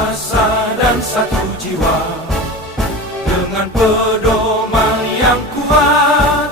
rasa dan satu jiwa, dengan pedoman yang kuat,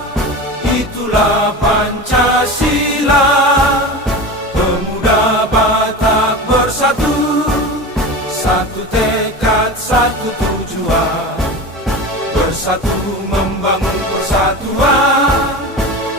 itulah Pancasila. Pemuda Batak bersatu, satu tekad, satu tujuan, bersatu membangun persatuan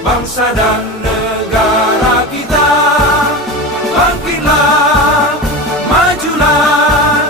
bangsa dan negara kita. Bangkitlah, majulah,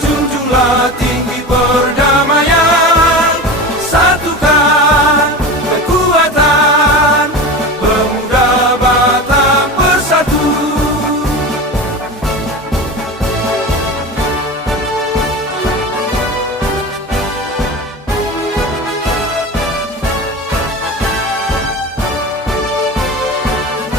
junjunglah tinggi perdamaian, satukan kekuatan pemuda Batak bersatu.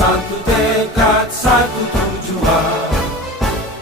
Satu tekad, satu tujuan,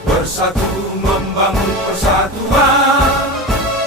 bersatu membangun persatuan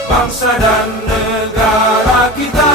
bangsa dan negara kita.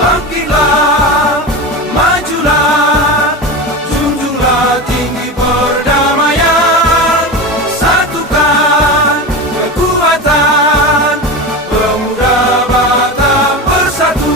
Bangkitlah, majulah, junjunglah tinggi perdamaian, satukan kekuatan pemuda Batak bersatu.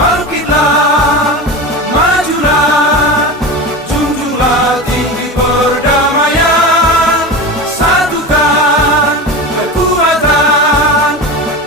Bangkitlah, majulah, junjunglah tinggi perdamaian, satukan kekuatan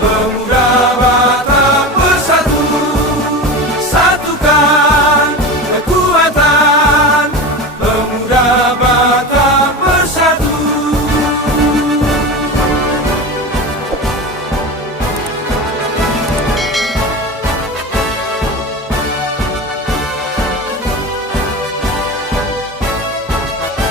pemuda Batak bersatu. Satukan kekuatan pemuda Batak bersatu.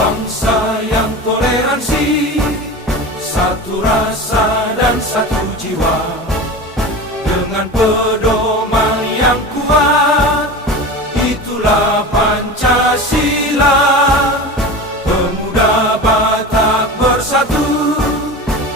Bangsa yang toleransi, satu rasa dan satu jiwa, dengan pedoman yang kuat, itulah Pancasila. Pemuda Batak bersatu,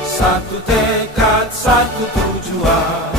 satu tekad, satu tujuan,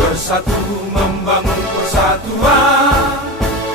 bersatu membangun persatuan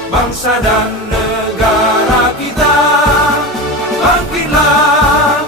bangsa dan negara kita. Bangkitlah,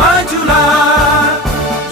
majulah,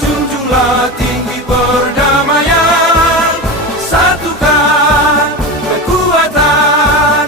junjunglah tinggi perdamaian, satukan kekuatan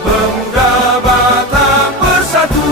pemuda Batak bersatu.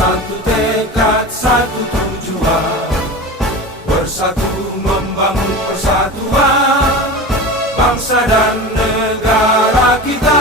Satu tekad, satu tujuan, bersatu membangun persatuan bangsa dan negara kita.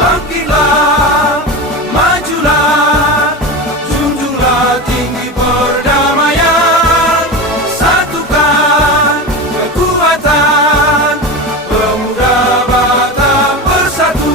Bangkitlah, majulah, junjunglah tinggi perdamaian, satukan kekuatan pemuda Batak bersatu.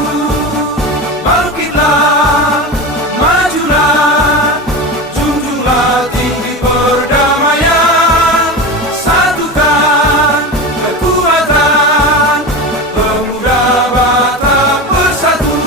Bangkitlah, majulah, junjunglah tinggi perdamaian, satukan kekuatan pemuda Batak bersatu.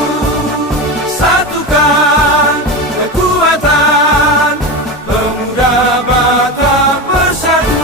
Satukan kekuatan pemuda Batak bersatu.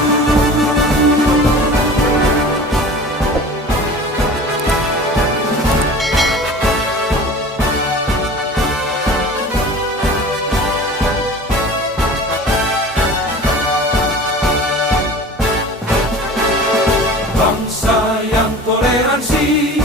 Bangsa yang toleransi,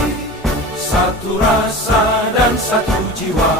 satu rasa dan satu jiwa,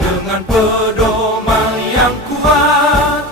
dengan pedoman yang kuat,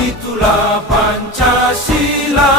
itulah Pancasila.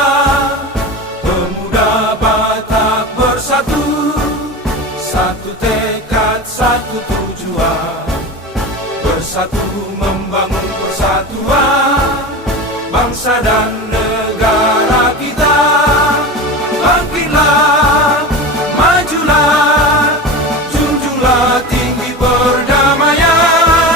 Pemuda Batak bersatu, satu tekad, satu tujuan, bersatu